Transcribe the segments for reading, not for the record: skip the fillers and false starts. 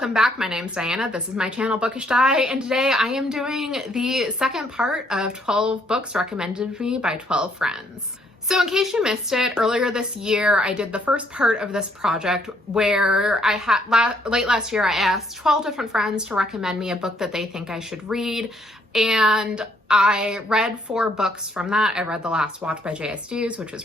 welcome back. My name's Diana. This is my channel Bookish Di, and today I am doing the second part of 12 books recommended to me by 12 friends. So in case you missed it, earlier this year I did the first part of this project where I had late last year I asked 12 different friends to recommend me a book that they think I should read, and I read 4 books from that. I read The Last Watch by J.S. which was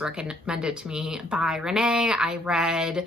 recommended to me by Renee. I read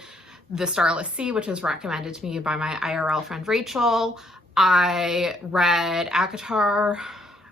The Starless Sea, which was recommended to me by my IRL friend Rachel. I read ACOTAR,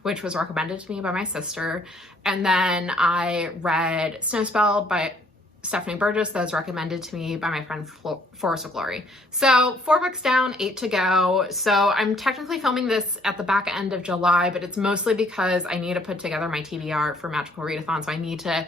which was recommended to me by my sister. And then I read Snowspell by Stephanie Burgess, that was recommended to me by my friend Forest of Glory. So 4 books down, 8 to go. So I'm technically filming this at the back end of July, but it's mostly because I need to put together my TBR for Magical Readathon. So I need to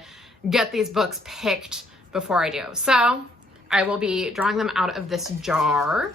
get these books picked before I do. So I will be drawing them out of this jar.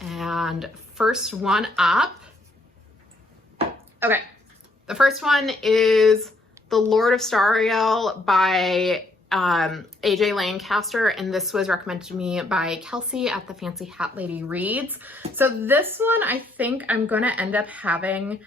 And first one up. Okay, the first one is The Lord of Stariel by AJ Lancaster, and this was recommended to me by Kelsey at the Fancy Hat Lady Reads. So this one I think I'm gonna end up having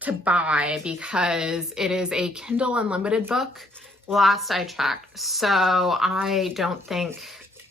to buy because it is a Kindle Unlimited book last I checked, so I don't think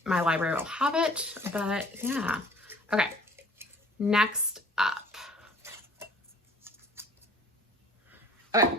my library will have it, but yeah. Okay, next up. Okay,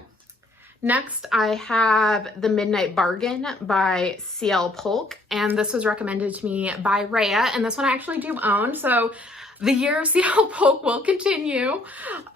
next I have The Midnight Bargain by C.L. Polk, and this was recommended to me by Rhea, and this one I actually do own, so the year of C.L. Polk will continue.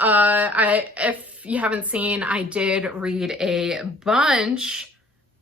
If you haven't seen, I did read a bunch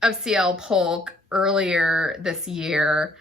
of C.L. Polk earlier this year.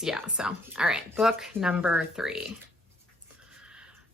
Yeah, so, all right, book number 3.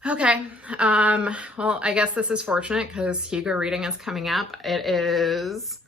Okay, well, I guess this is fortunate because Hugo reading is coming up. It is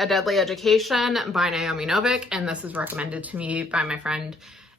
A Deadly Education by Naomi Novik, and this is recommended to me by my friend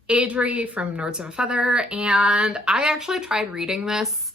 Adri from Nords of a Feather, and I actually tried reading this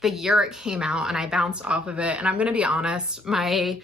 the year it came out and I bounced off of it, and I'm gonna be honest, my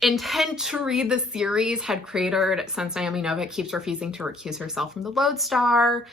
intent to read the series had cratered since Naomi Novik keeps refusing to recuse herself from the Lodestar,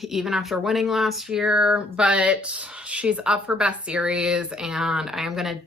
even after winning last year, but she's up for best series, and I am gonna,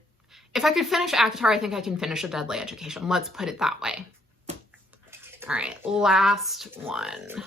if I could finish ACOTAR, I think I can finish A Deadly Education. Let's put it that way. All right, last one.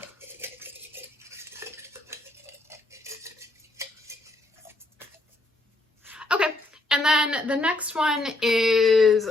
Okay, and then the next one is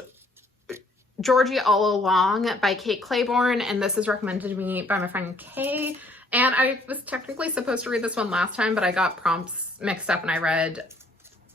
Georgie All Along by Kate Claiborne, and this is recommended to me by my friend Kay. And I was technically supposed to read this one last time, but I got prompts mixed up and I read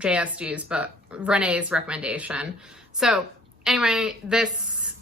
JSG's book, Renee's recommendation. So anyway,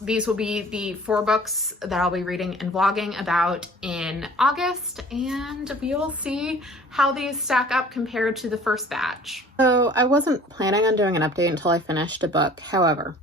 these will be the 4 books that I'll be reading and vlogging about in August, and we will see how these stack up compared to the first batch. So I wasn't planning on doing an update until I finished a book. However,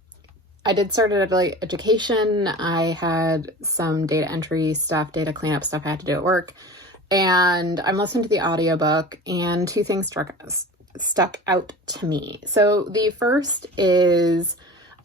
I did start a Deadly Education. I had some data entry stuff, data cleanup stuff I had to do at work, and I'm listening to the audiobook, and 2 things stuck out to me. So the first is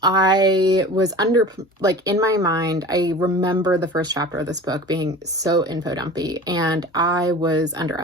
I was in my mind, I remember the first chapter of this book being so info dumpy, and I was under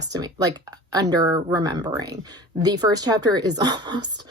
remembering. The first chapter is almost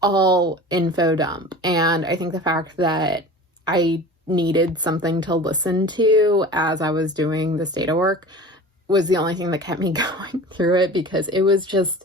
all info dump, and I think the fact that I needed something to listen to as I was doing this data work was the only thing that kept me going through it, because it was just,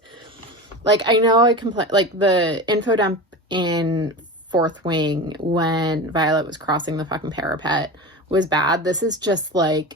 I know I complain, the info dump in Fourth Wing when Violet was crossing the fucking parapet was bad. This is just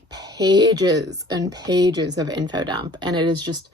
pages and pages of info dump, and it is just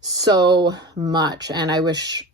so much, and I wish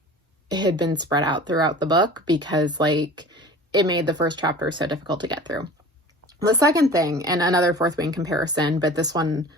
it had been spread out throughout the book because it made the first chapter so difficult to get through. The second thing, and another Fourth Wing comparison, but this one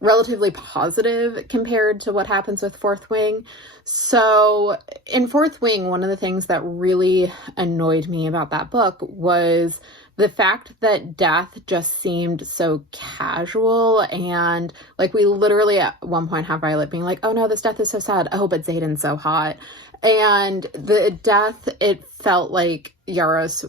relatively positive compared to what happens with Fourth Wing. So in Fourth Wing, one of the things that really annoyed me about that book was the fact that death just seemed so casual, and like we literally at one point have Violet being like, oh no, this death is so sad. I hope it's Xaden's so hot. And the death, it felt like Yaros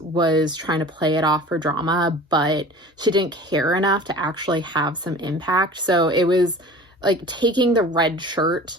was trying to play it off for drama, but she didn't care enough to actually have some impact. So it was like taking the red shirt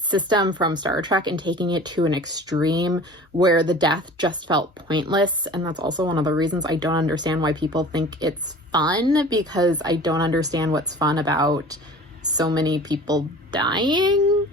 system from Star Trek and taking it to an extreme where the death just felt pointless. And that's also one of the reasons I don't understand why people think it's fun, because I don't understand what's fun about so many people dying.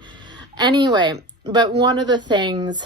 Anyway, but one of the things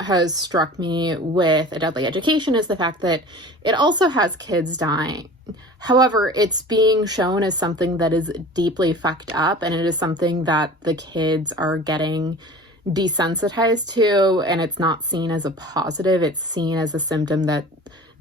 has struck me with A Deadly Education is the fact that it also has kids dying. However, it's being shown as something that is deeply fucked up, and it is something that the kids are getting desensitized to, and it's not seen as a positive. It's seen as a symptom that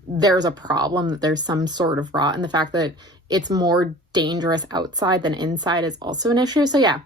there's a problem, that there's some sort of rot, and the fact that it's more dangerous outside than inside is also an issue. So yeah,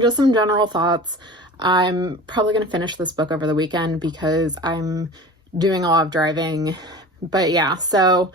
just some general thoughts. I'm probably going to finish this book over the weekend because I'm doing a lot of driving. But yeah, so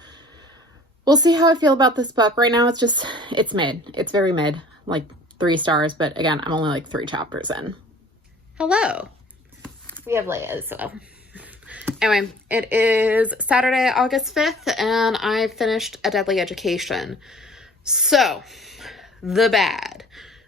we'll see how I feel about this book. Right now, it's mid. It's very mid, like 3 stars. But again, I'm only like 3 chapters in. Hello. We have Leia as well. Anyway, it is Saturday, August 5th, and I finished A Deadly Education. So, the bad.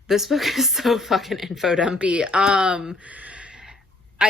This book is so fucking info dumpy. I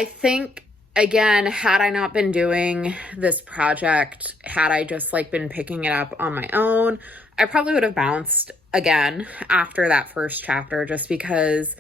think, again, had I not been doing this project, had I just like been picking it up on my own, I probably would have bounced again after that first chapter, just because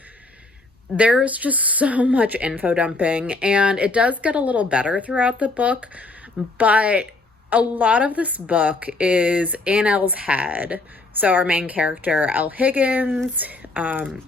there's just so much info dumping, and it does get a little better throughout the book, but a lot of this book is in Elle's head. So our main character, Elle Higgins, and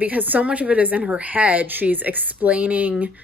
because so much of it is in her head, she's explaining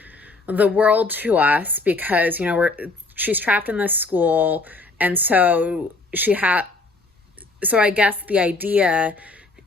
the world to us because, you know, she's trapped in this school, and so so I guess the idea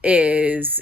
is,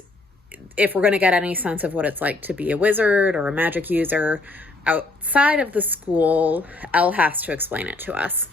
if we're going to get any sense of what it's like to be a wizard or a magic user outside of the school, Elle has to explain it to us.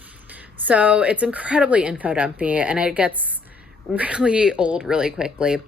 So it's incredibly info dumpy, and it gets really old really quickly.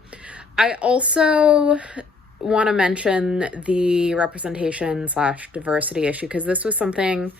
I also want to mention the representation / diversity issue, because this was something,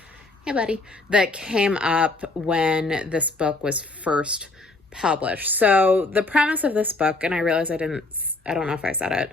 hey buddy, that came up when this book was first published. So the premise of this book, and I realize I don't know if I said it,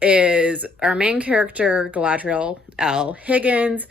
is our main character, Galadriel Elle Higgins,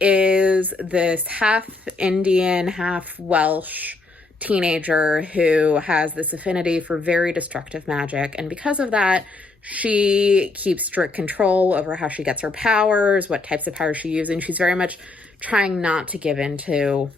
is this half Indian, half Welsh teenager who has this affinity for very destructive magic. And because of that, she keeps strict control over how she gets her powers, what types of powers she uses. And she's very much trying not to give in to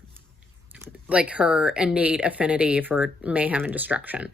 like her innate affinity for mayhem and destruction.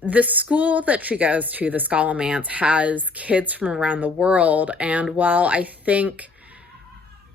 The school that she goes to, the Scholomance, has kids from around the world. And while I think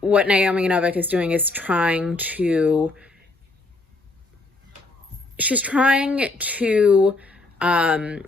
what Naomi Novik is doing is she's trying to kind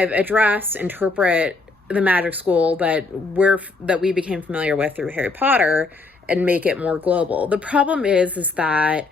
of interpret the magic school that we became familiar with through Harry Potter and make it more global. The problem is that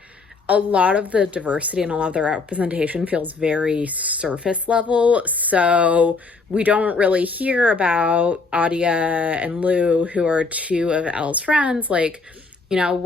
a lot of the diversity and a lot of the representation feels very surface level. So we don't really hear about Adia and Lou, who are 2 of Elle's friends, like, you know,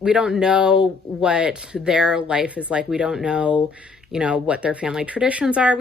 we don't know what their life is like. We don't know, you know, what their family traditions are.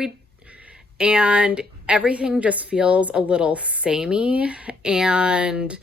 And everything just feels a little samey, and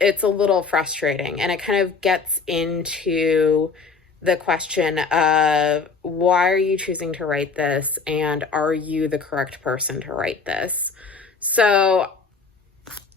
it's a little frustrating. And it kind of gets into the question of, why are you choosing to write this, and are you the correct person to write this? So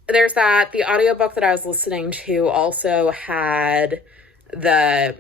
there's that. The audiobook that I was listening to also had the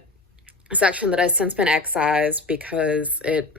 section that has since been excised because it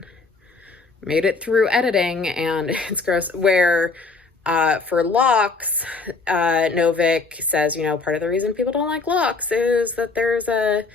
made it through editing and it's gross, where for Locks, Novik says, you know, part of the reason people don't like Locks is that there's a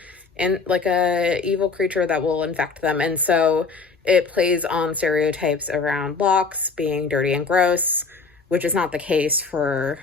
evil creature that will infect them. And so it plays on stereotypes around Locks being dirty and gross, which is not the case for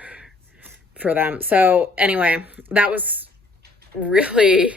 them. So anyway, that was really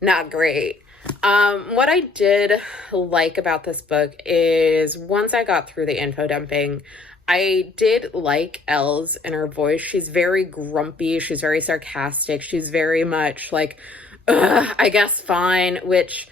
not great. What I did like about this book is once I got through the info dumping, I did like Elle's inner voice. She's very grumpy. She's very sarcastic. She's very much like, I guess fine, which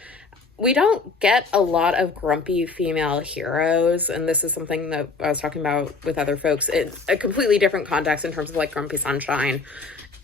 we don't get a lot of grumpy female heroes. And this is something that I was talking about with other folks. It's a completely different context in terms of like Grumpy Sunshine.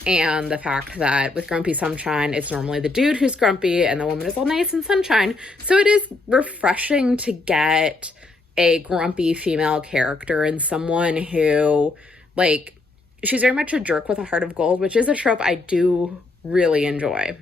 And the fact that with Grumpy Sunshine, it's normally the dude who's grumpy and the woman is all nice and sunshine. So it is refreshing to get a grumpy female character and someone who, like, she's very much a jerk with a heart of gold, which is a trope I do really enjoy.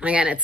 And again,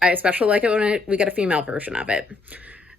I especially like it when we get a female version of it.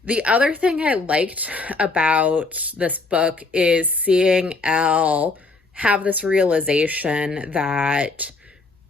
The other thing I liked about this book is seeing Elle have this realization that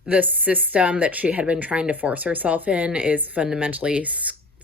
the system that she had been trying to force herself in is fundamentally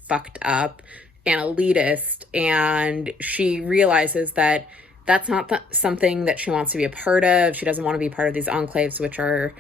fucked up and elitist, and she realizes that that's not something that she wants to be a part of. She doesn't want to be part of these enclaves, which are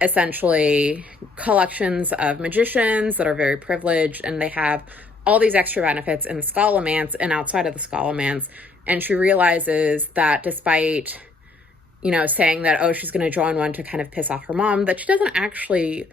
essentially collections of magicians that are very privileged, and they have all these extra benefits in the Scholomance and outside of the Scholomance. And she realizes that despite, you know, saying that, oh, she's going to join one to kind of piss off her mom, that she doesn't actually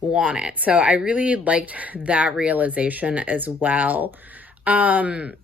want it. So I really liked that realization as well. I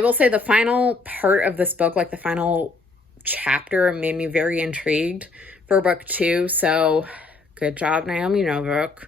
will say the final part of this book, like the final chapter, made me very intrigued for book 2. So good job, Naomi Novik.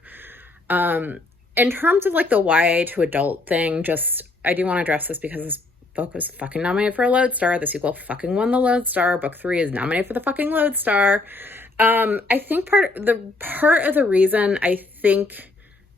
In terms of like the YA to adult thing, I do want to address this because this book was fucking nominated for a Lodestar. The sequel fucking won the Lodestar. Book 3 is nominated for the fucking Lodestar. I think part of the reason I think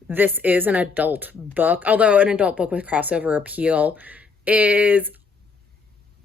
this is an adult book, although an adult book with crossover appeal, is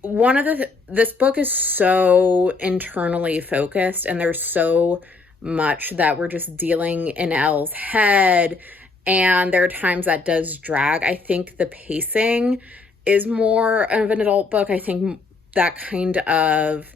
this book is so internally focused, and there's so much that we're just dealing in Elle's head, and there are times that does drag. I think the pacing is more of an adult book. I think that kind of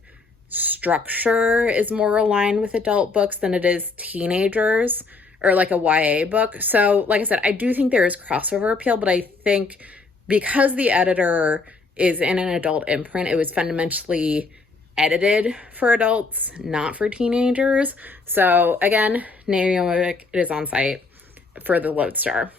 structure is more aligned with adult books than it is teenagers or like a YA book. So like I said, I do think there is crossover appeal, but I think because the editor is in an adult imprint, it was fundamentally edited for adults, not for teenagers. So again, Naomi, it is on site for the Lodestar.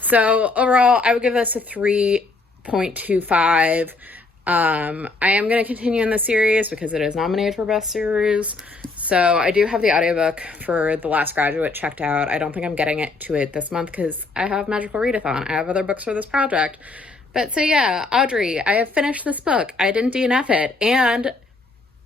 So overall, I would give this a 3.25. I am going to continue in the series because it is nominated for Best Series. So I do have the audiobook for The Last Graduate checked out. I don't think I'm getting to it this month because I have Magical Readathon. I have other books for this project. But so yeah, Audrey, I have finished this book. I didn't DNF it. And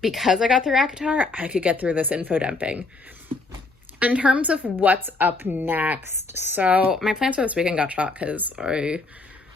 because I got through ACOTAR, I could get through this info dumping. In terms of what's up next, so my plans for this weekend got shot because I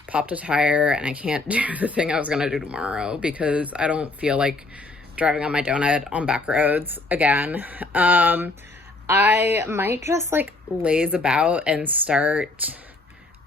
popped a tire and I can't do the thing I was going to do tomorrow because I don't feel like driving on my donut on back roads again. I might just like laze about and start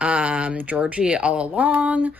Georgie All Along,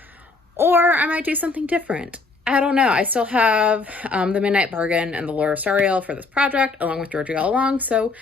or I might do something different. I don't know. I still have The Midnight Bargain and The Lure of Sariel for this project along with Georgie All Along, so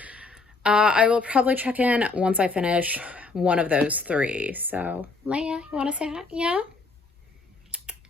I will probably check in once I finish one of those 3. So, Leia, you want to say hi? Yeah?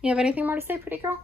You have anything more to say, pretty girl?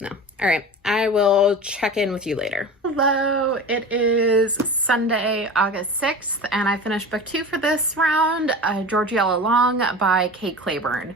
No. All right. I will check in with you later. Hello. It is Sunday, August 6th, and I finished book 2 for this round, Georgie All Along by Kate Clayburn.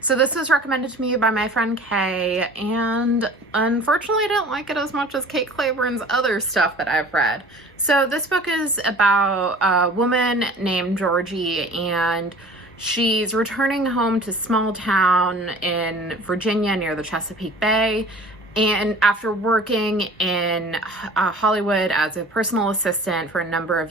So this was recommended to me by my friend Kay, and unfortunately I don't like it as much as Kate Clayburn's other stuff that I've read. So this book is about a woman named Georgie, and she's returning home to small town in Virginia near the Chesapeake Bay. And after working in Hollywood as a personal assistant for a number of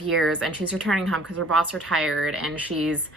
years, and she's returning home because her boss retired, and she's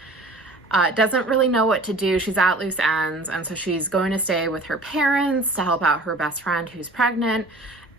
doesn't really know what to do. She's at loose ends, and so she's going to stay with her parents to help out her best friend who's pregnant.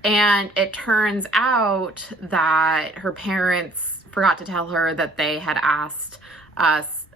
And it turns out that her parents forgot to tell her that they had asked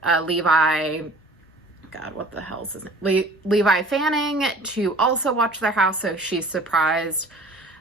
Levi, God, what the hell is his name? Levi Fanning to also watch their house. So she's surprised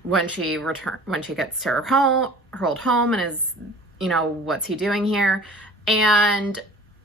when she gets to her home, her old home and is, you know, what's he doing here? And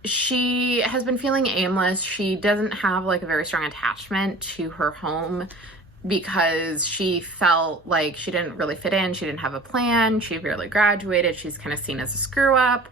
she has been feeling aimless. She doesn't have like a very strong attachment to her home because she felt like she didn't really fit in. She didn't have a plan. She barely graduated. She's kind of seen as a screw up.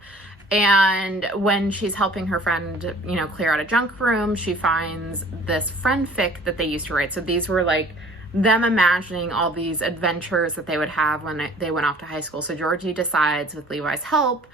And when she's helping her friend, you know, clear out a junk room, she finds this friend fic that they used to write. So these were like them imagining all these adventures that they would have when they went off to high school. So Georgie decides, with Levi's help,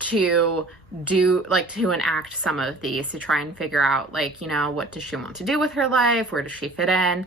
to enact some of these, to try and figure out, like, you know, what does she want to do with her life? Where does she fit in?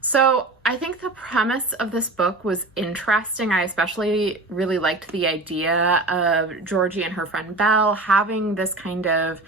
So I think the premise of this book was interesting. I especially really liked the idea of Georgie and her friend Belle having this kind of,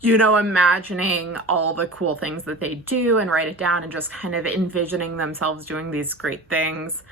you know, imagining all the cool things that they do and write it down and just kind of envisioning themselves doing these great things.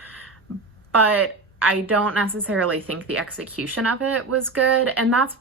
But I don't necessarily think the execution of it was good. And that's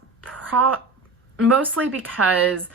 mostly because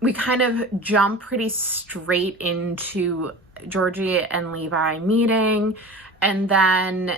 we kind of jump pretty straight into Georgie and Levi meeting and then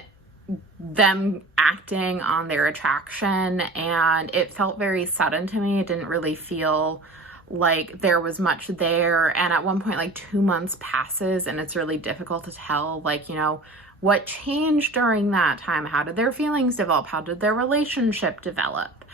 them acting on their attraction, and it felt very sudden to me. It didn't really feel like there was much there. And at one point, like 2 months passes and it's really difficult to tell, like, you know, what changed during that time? How did their feelings develop? How did their relationship develop?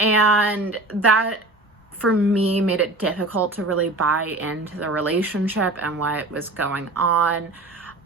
And that, for me, made it difficult to really buy into the relationship and what was going on.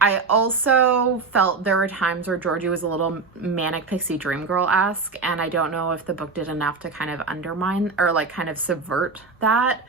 I also felt there were times where Georgie was a little manic pixie dream girl-esque, and I don't know if the book did enough to kind of undermine or like kind of subvert that.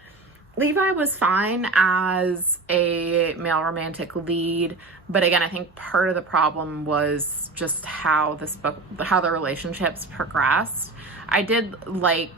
Levi was fine as a male romantic lead, but again, I think part of the problem was just how the relationships progressed. I did like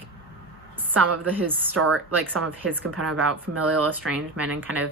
some of his component about familial estrangement and kind of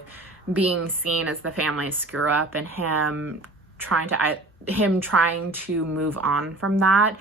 being seen as the family screw up, and him trying to move on from that.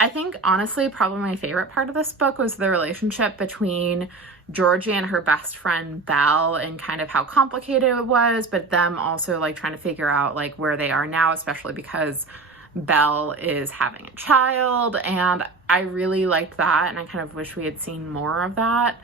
I think honestly, probably my favorite part of this book was the relationship between Georgie and her best friend Belle, and kind of how complicated it was, but them also like trying to figure out like where they are now, especially because Belle is having a child. And I really liked that, and I kind of wish we had seen more of that.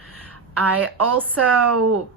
I also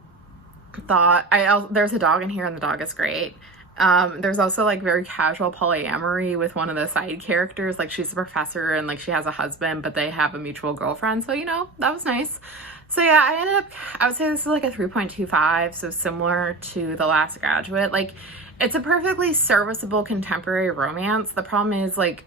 thought there's a dog in here, and the dog is great. There's also like very casual polyamory with one of the side characters. Like, she's a professor and like she has a husband, but they have a mutual girlfriend. So, you know, that was nice. So yeah, I would say this is like a 3.25, so similar to The Last Graduate. Like, it's a perfectly serviceable contemporary romance. The problem is, like,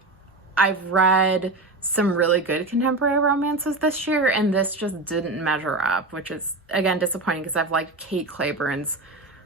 I've read some really good contemporary romances this year, and this just didn't measure up, which is, again, disappointing because I've liked Kate Clayborn's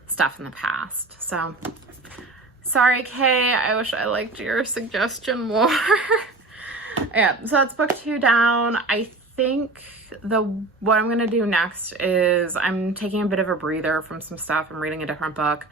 stuff in the past. So, sorry, Kay, I wish I liked your suggestion more. Yeah, so that's book 2 down. I think what I'm gonna do next is I'm taking a bit of a breather from some stuff. I'm reading a different book.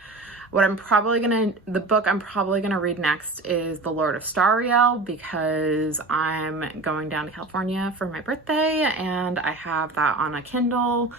The book I'm probably gonna read next is The Lord of Stariel, because I'm going down to California for my birthday and I have that on a Kindle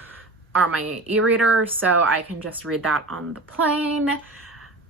or my e-reader, so I can just read that on the plane.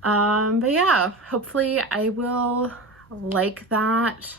But yeah, hopefully I will like that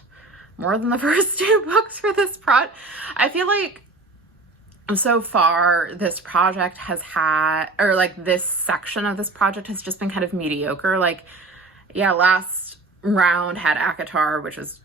more than the first 2 books for this project. I feel like so far this project has had, or like this section of this project has just been kind of mediocre. Like, yeah, last round had ACOTAR, which was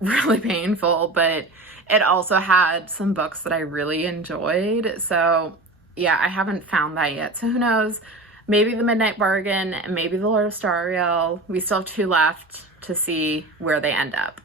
really painful, but it also had some books that I really enjoyed. So yeah, I haven't found that yet. So who knows? Maybe The Midnight Bargain, maybe The Lord of Stariel. We still have 2 left to see where they end up.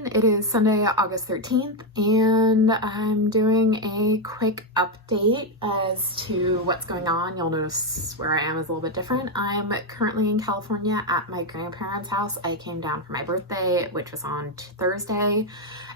everyone, it is Sunday, August 13th, and I'm doing a quick update as to what's going on. You'll notice where I am is a little bit different. I'm currently in California at my grandparents' house. I came down for my birthday, which was on Thursday,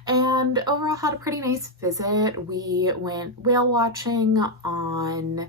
and overall had a pretty nice visit. We went whale watching on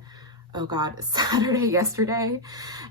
Saturday yesterday,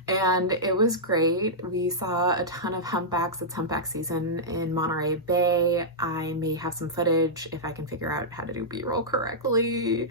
and it was great. We saw a ton of humpbacks. It's humpback season in Monterey Bay. I may have some footage if I can figure out how to do B-roll correctly.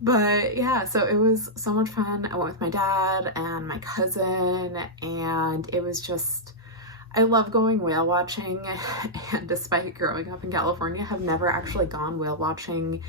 But yeah, so it was so much fun. I went with my dad and my cousin, and it was just, I love going whale watching, and despite growing up in California, have never actually gone whale watching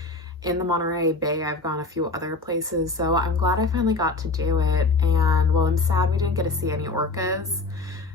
in the Monterey Bay. I've gone a few other places, so I'm glad I finally got to do it. And while I'm sad we didn't get to see any orcas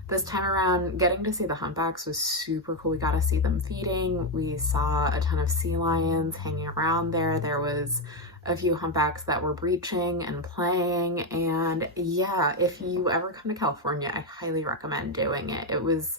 this time around, getting to see the humpbacks was super cool. We got to see them feeding. We saw a ton of sea lions hanging around there. There was a few humpbacks that were breaching and playing, and yeah, if you ever come to California, I highly recommend doing it. It was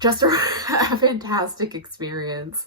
just a fantastic experience.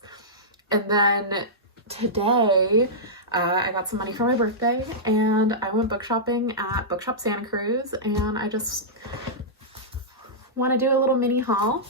And then today, I got some money for my birthday, and I went book shopping at Bookshop Santa Cruz, and I just want to do a little mini haul.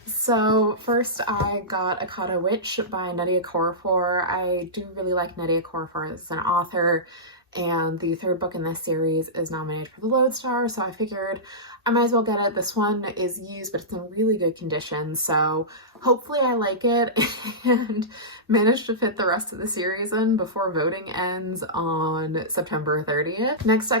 So first I got ACOTAR Witch by Nnedi Okorafor. I do really like Nnedi Okorafor as an author, and the third book in this series is nominated for the Lodestar, so I figured I might as well get it. This one is used, but it's in really good condition, so hopefully I like it and manage to fit the rest of the series in before voting ends on September 30th. Next, I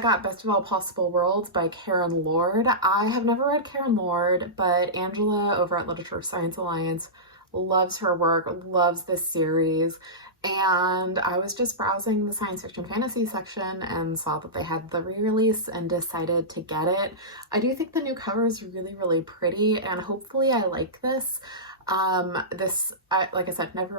got Best of All Possible Worlds by Karen Lord. I have never read Karen Lord, but Angela over at Literature Science Alliance loves her work, loves this series. And I was just browsing the science fiction fantasy section and saw that they had the re-release and decided to get it. I do think the new cover is really, really pretty, and hopefully I like this. Like I said, never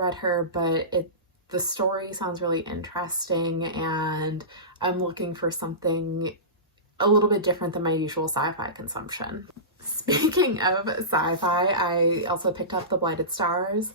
read her, but the story sounds really interesting, and I'm looking for something a little bit different than my usual sci-fi consumption. Speaking of sci-fi, I also picked up The Blighted Stars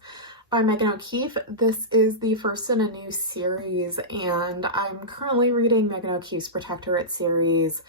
by Megan O'Keefe. This is the first in a new series, and I'm currently reading Megan O'Keefe's Protectorate series,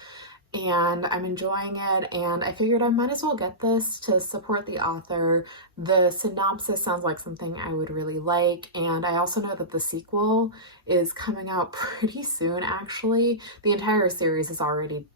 and I'm enjoying it, and I figured I might as well get this to support the author. The synopsis sounds like something I would really like, and I also know that the sequel is coming out pretty soon, actually. The entire series is already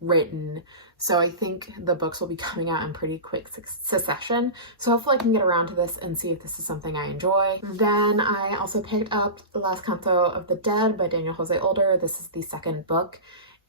written, so I think the books will be coming out in pretty quick succession. So hopefully I can get around to this and see if this is something I enjoy. Then I also picked up The Last Canto of the Dead by Daniel Jose Older. This is the second book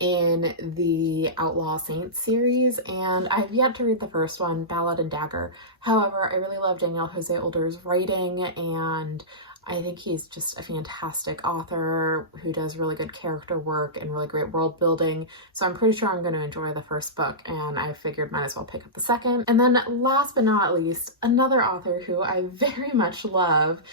in the Outlaw Saints series, and I've yet to read the first one, Ballad and Dagger. However, I really love Daniel Jose Older's writing, and I think he's just a fantastic author who does really good character work and really great world building. So I'm pretty sure I'm going to enjoy the first book, and I figured might as well pick up the second. And then last but not least, another author who I very much love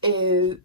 is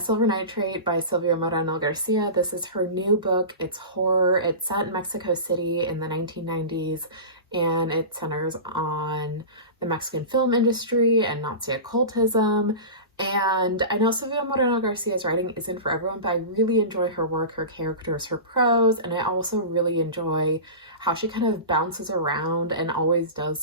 Silver Nitrate by Silvia Moreno Garcia. This is her new book. It's horror. It's set in Mexico City in the 1990s, and it centers on the Mexican film industry and Nazi occultism. And I know Silvia Moreno Garcia's writing isn't for everyone, but I really enjoy her work, her characters, her prose, and I also really enjoy how she kind of bounces around and always does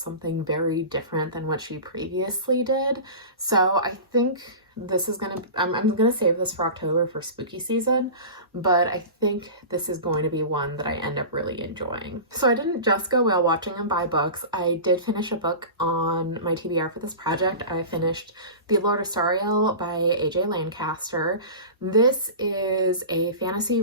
something very different than what she previously did. So I think this is I'm gonna save this for October for spooky season, but I think this is going to be one that I end up really enjoying. So I didn't just go whale watching and buy books. I did finish a book on my TBR for this project. I finished The Lord of Sariel by A.J. Lancaster. This is a fantasy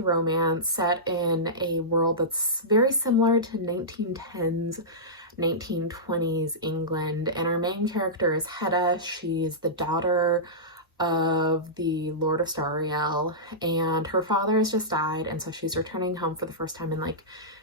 romance set in a world that's very similar to 1910s 1920s England, and our main character is Hedda. She's the daughter of the Lord of Sariel, and her father has just died, and so she's returning home for the first time in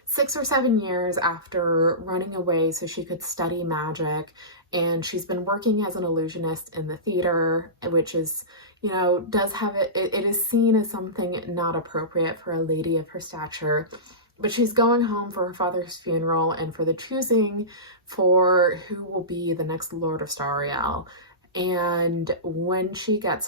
6 or 7 years after running away so she could study magic. And she's been working as an illusionist in the theater, which is, does have it is seen as something not appropriate for a lady of her stature. But she's going home for her father's funeral and for the choosing for who will be the next Lord of Stariel. And when she gets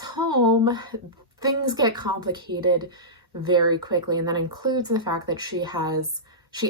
home, things get complicated very quickly. And that includes the fact that she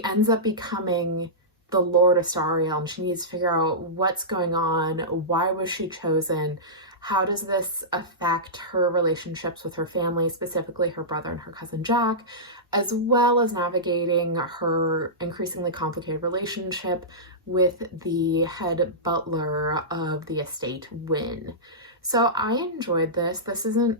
ends up becoming the Lord of Stariel, and she needs to figure out what's going on, why was she chosen, how does this affect her relationships with her family, specifically her brother and her cousin Jack, as well as navigating her increasingly complicated relationship with the head butler of the estate, Wynne. So I enjoyed this. This isn't,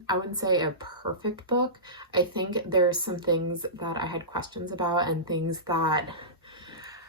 I wouldn't say, a perfect book. I think there's some things that I had questions about, and things that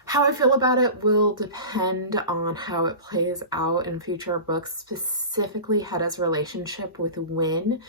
how I feel about it will depend on how it plays out in future books, specifically Hedda's relationship with Wynne,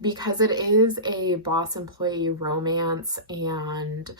because it is a boss-employee romance, and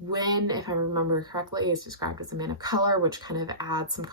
Wynne, if I remember correctly, is described as a man of color, which kind of adds some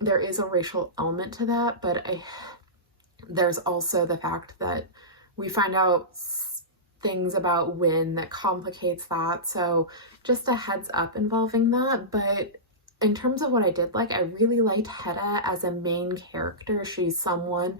there is a racial element to that, but there's also the fact that we find out things about Wynne that complicates that. So just a heads up involving that. But in terms of what I did like, I really liked Hedda as a main character. She's someone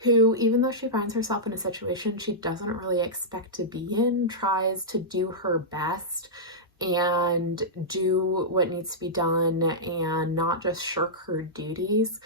who, even though she finds herself in a situation she doesn't really expect to be in, tries to do her best and do what needs to be done and not just shirk her duties.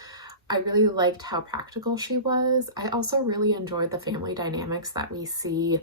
I really liked how practical she was. I also really enjoyed the family dynamics that we see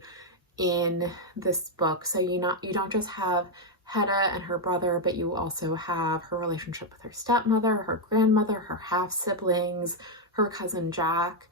in this book. So you don't just have Hedda and her brother, but you also have her relationship with her stepmother, her grandmother, her half-siblings, her cousin Jack.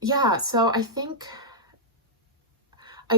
Yeah, so I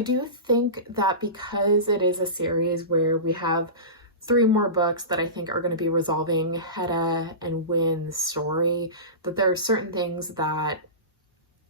do think that because it is a series where we have 3 more books that I think are going to be resolving Hedda and Wynne's story, that there are certain things that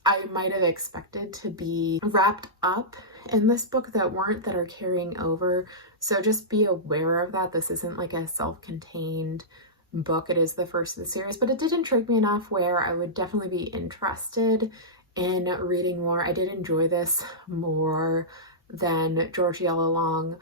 I might have expected to be wrapped up in this book that weren't, that are carrying over. So just be aware of that. This isn't like a self-contained book. It is the first of the series, but it did intrigue me enough where I would definitely be interested in reading more. I did enjoy this more than Georgie All Along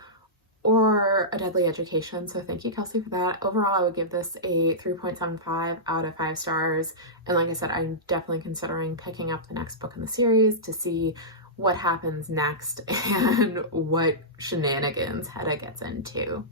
or A Deadly Education, so thank you, Kelsey, for that. Overall, I would give this a 3.75 out of 5 stars, and like I said, I'm definitely considering picking up the next book in the series to see what happens next and what shenanigans Hedda gets into.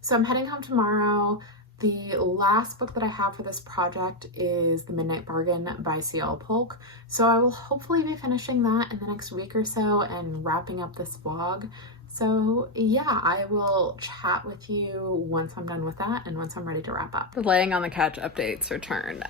So I'm heading home tomorrow. The last book that I have for this project is The Midnight Bargain by C.L. Polk. So I will hopefully be finishing that in the next week or so and wrapping up this vlog. So yeah, I will chat with you once I'm done with that and once I'm ready to wrap up. The laying on the couch updates return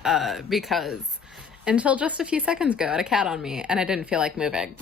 because until just a few seconds ago I had a cat on me and I didn't feel like moving.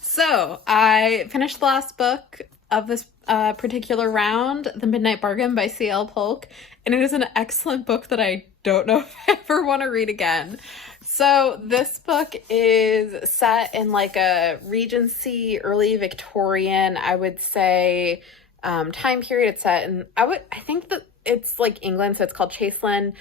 So I finished the last book of this particular round, The Midnight Bargain by C.L. Polk, and it is an excellent book that I don't know if I ever want to read again. So this book is set in like a Regency, early Victorian, I would say, time period. It's set in, I think that it's like England, so it's called Chaseland.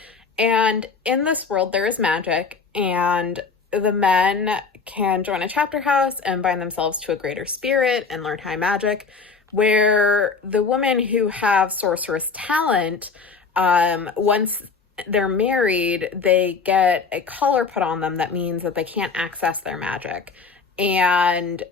And in this world, there is magic, and the men can join a chapter house and bind themselves to a greater spirit and learn high magic, where the women who have sorceress talent, once they're married, they get a collar put on them that means that they can't access their magic. And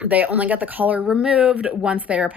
they only get the collar removed once they are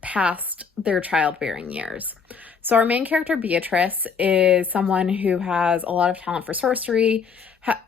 past their childbearing years. So our main character, Beatrice, is someone who has a lot of talent for sorcery,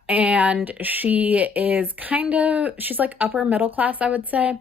and she's like upper middle class, I would say.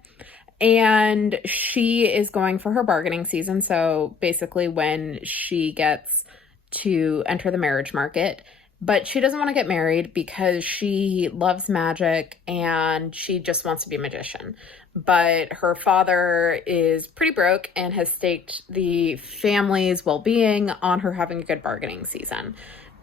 And she is going for her bargaining season. So basically when she gets to enter the marriage market, but she doesn't want to get married because she loves magic and she just wants to be a magician. But her father is pretty broke and has staked the family's well-being on her having a good bargaining season.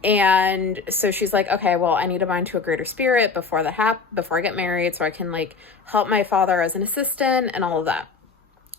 And so she's like, okay, well, I need to bind to a greater spirit before I get married so I can like help my father as an assistant and all of that.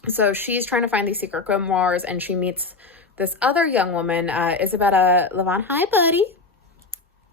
So she's trying to find these secret grimoires, and she meets this other young woman, Isabella Levon. Hi, buddy.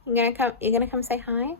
You gonna come say hi?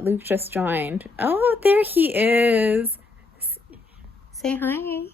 Luke just joined. Oh, there he is. Say hi.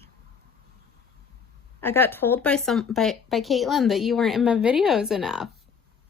I got told by Caitlin that you weren't in my videos enough.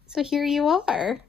So here you are.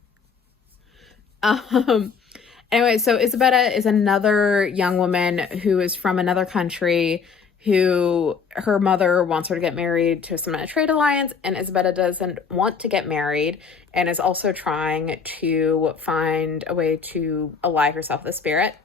Anyway, so Isabella is another young woman who is from another country, who her mother wants her to get married to some trade alliance, and Isabella doesn't want to get married and is also trying to find a way to ally herself the spirit.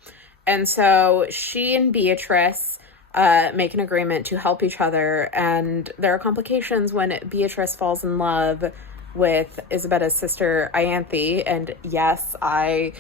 And so she and Beatrice make an agreement to help each other, and there are complications when Beatrice falls in love with Isabella's sister Ianthe. And yes, I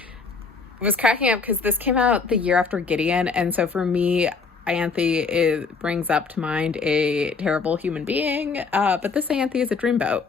was cracking up because this came out the year after Gideon, and so for me, Ianthe brings up to mind a terrible human being, but this Ianthe is a dreamboat.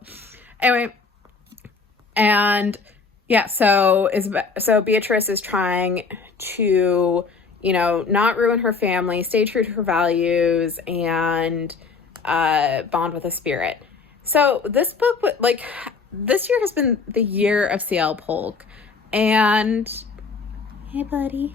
Anyway, and yeah, so Beatrice is trying to, you know, not ruin her family, stay true to her values, and bond with a spirit. So this book, like, this year has been the year of C.L. Polk, and hey, buddy,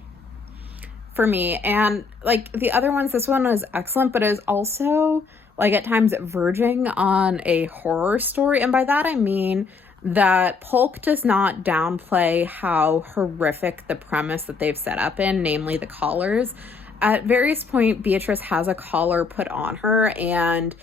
for me. And like the other ones, this one was excellent, but it was also like at times verging on a horror story. And by that, I mean that Polk does not downplay how horrific the premise that they've set up in, namely the collars. At various points, Beatrice has a collar put on her, and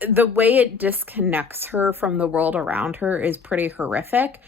the way it disconnects her from the world around her is pretty horrific.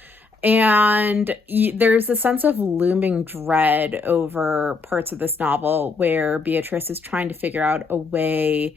And there's a sense of looming dread over parts of this novel where Beatrice is trying to figure out a way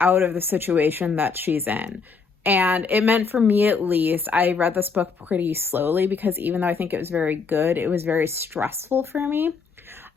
out of the situation that she's in. And it meant, for me at least, I read this book pretty slowly because even though I think it was very good, it was very stressful for me.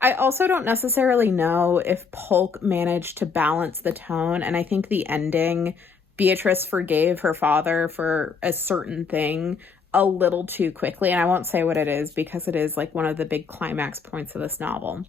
I also don't necessarily know if Polk managed to balance the tone, and I think the ending, Beatrice forgave her father for a certain thing a little too quickly, and I won't say what it is because it is like one of the big climax points of this novel.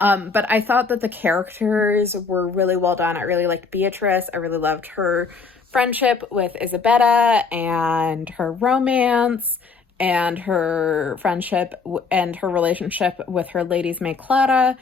But I thought that the characters were really well done. I really liked Beatrice. I really loved her friendship with Isabella and her romance and her friendship and her relationship with her lady's maid Clara.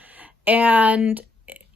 And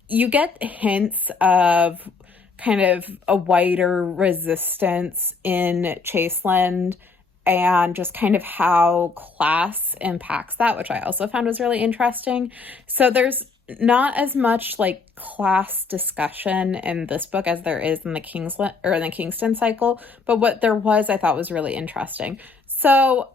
you get hints of kind of a wider resistance in Chaseland and just kind of how class impacts that, which I also found was really interesting. So there's not as much like class discussion in this book as there is in the Kingston cycle, but what there was, I thought was really interesting. So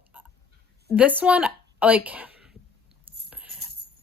this one, like,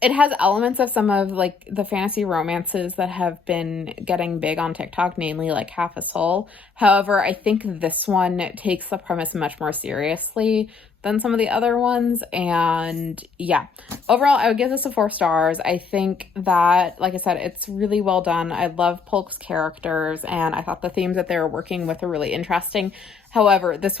it has elements of some of like the fantasy romances that have been getting big on TikTok, namely like Half a Soul. However, I think this one takes the premise much more seriously than some of the other ones. And yeah, overall, I would give this a 4 stars. I think that, like I said, it's really well done. I love Polk's characters, and I thought the themes that they were working with are really interesting. However, this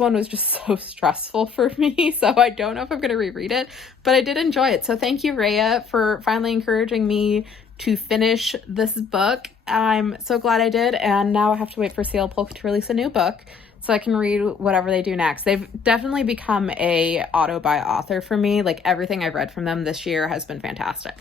one was just so stressful for me, so I don't know if I'm going to reread it, but I did enjoy it. So thank you, Rhea, for finally encouraging me to finish this book. I'm so glad I did, and now I have to wait for C.L. Polk to release a new book so I can read whatever they do next. They've definitely become a auto-buy author for me. Like, everything I've read from them this year has been fantastic.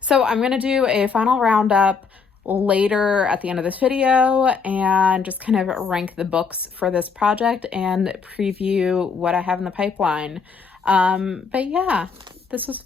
So I'm going to do a final roundup later at the end of this video and just kind of rank the books for this project and preview what I have in the pipeline. But yeah, this was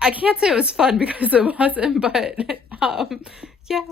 I can't say it was fun because it wasn't, but yeah,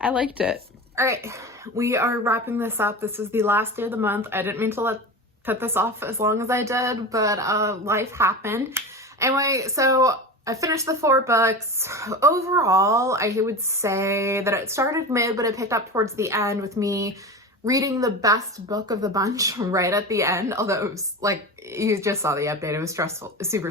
I liked it. All right, we are wrapping this up. This is the last day of the month. I didn't mean to put this off as long as I did, but life happened. Anyway, so I finished the 4 books. Overall, I would say that it started mid, but it picked up towards the end with me reading the best book of the bunch right at the end. Although it was like, you just saw the update. It was stressful, super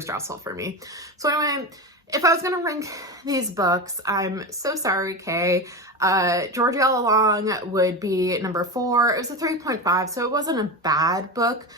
stressful for me. So anyway, if I was going to rank these books, I'm so sorry, Kay. Georgie All Along would be number 4. It was a 3.5, so it wasn't a bad book.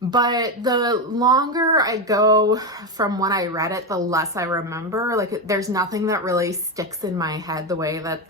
But the longer I go from when I read it, the less I remember. Like, there's nothing that really sticks in my head the way that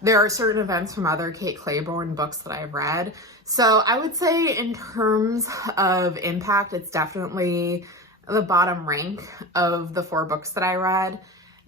there are certain events from other Kate Clayborn books that I've read. So I would say in terms of impact, it's definitely the bottom rank of the 4 books that I read.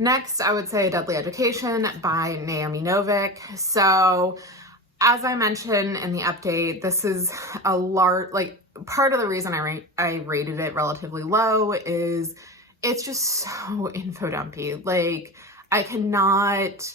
Next, I would say Deadly Education by Naomi Novik. So as I mentioned in the update, this is a large, like, part of the reason I rated it relatively low is it's just so info dumpy. Like, I cannot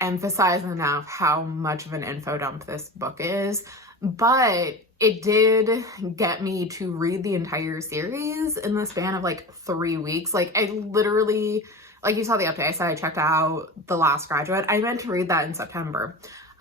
emphasize enough how much of an info dump this book is, but it did get me to read the entire series in the span of like 3 weeks. Like, I literally, like you saw the update, I said I checked out The Last Graduate. I meant to read that in September.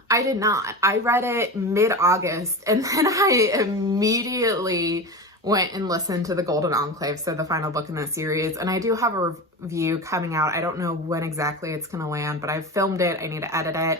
I did not. I read it mid-August, and then I immediately went and listened to The Golden Enclave, so the final book in the series, and I do have a review coming out. I don't know when exactly it's going to land, but I've filmed it. I need to edit it.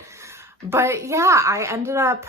But yeah, I ended up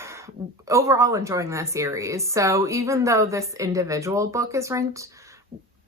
overall enjoying the series. So even though this individual book is ranked,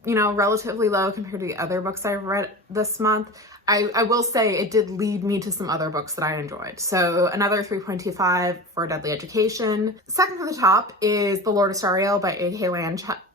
you know, relatively low compared to the other books I've read this month, I will say it did lead me to some other books that I enjoyed. So another 3.25 for Deadly Education. Second from the top is The Lord of Stariel by A.K.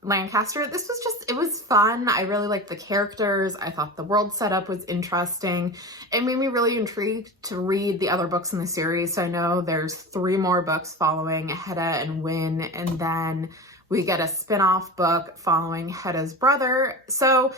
Lancaster. This was just, it was fun. I really liked the characters. I thought the world setup was interesting. It made me really intrigued to read the other books in the series. So I know there's 3 more books following Hedda and Wyn, and then we get a spin-off book following Hedda's brother. So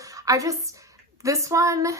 this one,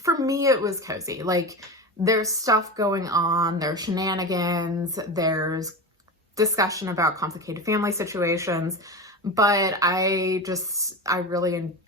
for me, it was cozy. Like, there's stuff going on, there's shenanigans, there's discussion about complicated family situations, but I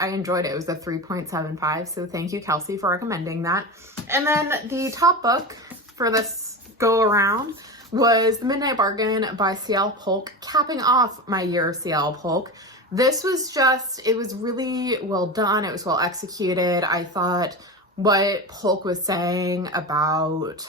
enjoyed it. It was a 3.75, so thank you, Kelsey, for recommending that. And then the top book for this go-around was The Midnight Bargain by C.L. Polk, capping off my year of C.L. Polk. This was just, it was really well done, it was well executed. I thought what Polk was saying about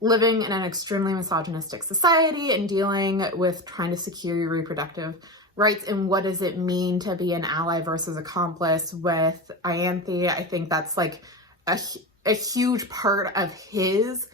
living in an extremely misogynistic society and dealing with trying to secure your reproductive rights and what does it mean to be an ally versus accomplice with Ianthe. I think that's like a huge part of his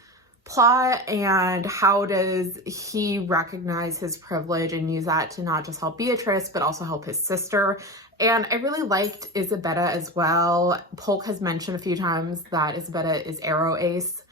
plot, and how does he recognize his privilege and use that to not just help Beatrice but also help his sister. And I really liked Isabetta as well. Polk has mentioned a few times that Isabetta is Arrow Ace,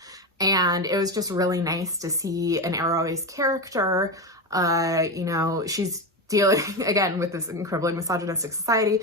and it was just really nice to see an Arrow Ace character. You know, she's dealing again with this incredibly misogynistic society,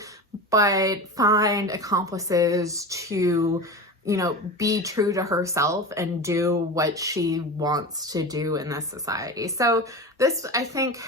but find accomplices to, you know, be true to herself and do what she wants to do in this society. So this, I think,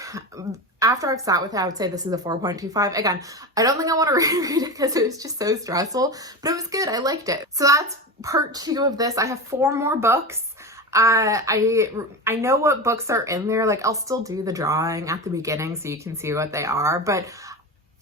after I've sat with it, I would say this is a 4.25. Again, I don't think I want to reread it because it was just so stressful, but it was good. I liked it. So that's part 2 of this. I have 4 more books. I know what books are in there. Like, I'll still do the drawing at the beginning so you can see what they are, but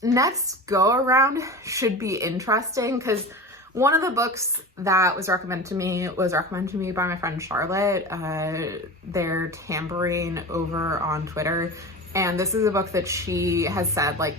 next go around should be interesting because one of the books that was recommended to me by my friend Charlotte. They're Tambourine over on Twitter. And this is a book that she has said, like,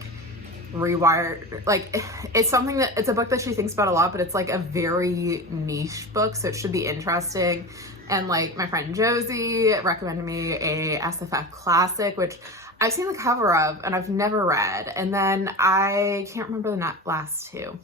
rewired, like, it's a book that she thinks about a lot, but it's like a very niche book, so it should be interesting. And like, my friend Josie recommended me a SFF classic, which I've seen the cover of and I've never read. And then I can't remember the last 2.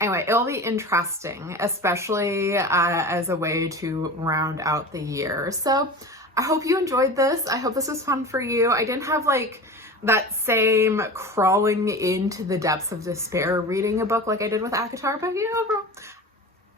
Anyway, it'll be interesting, especially as a way to round out the year. So I hope you enjoyed this. I hope this was fun for you. I didn't have like that same crawling into the depths of despair reading a book like I did with ACOTAR, but you know,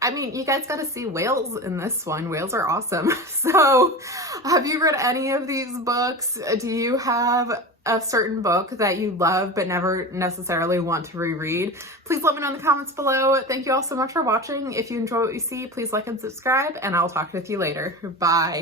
I mean, you guys got to see whales in this one. Whales are awesome. So have you read any of these books? Do you have a certain book that you love but never necessarily want to reread? Please let me know in the comments below. Thank you all so much for watching. If you enjoy what you see, please like and subscribe, and I'll talk with you later. Bye.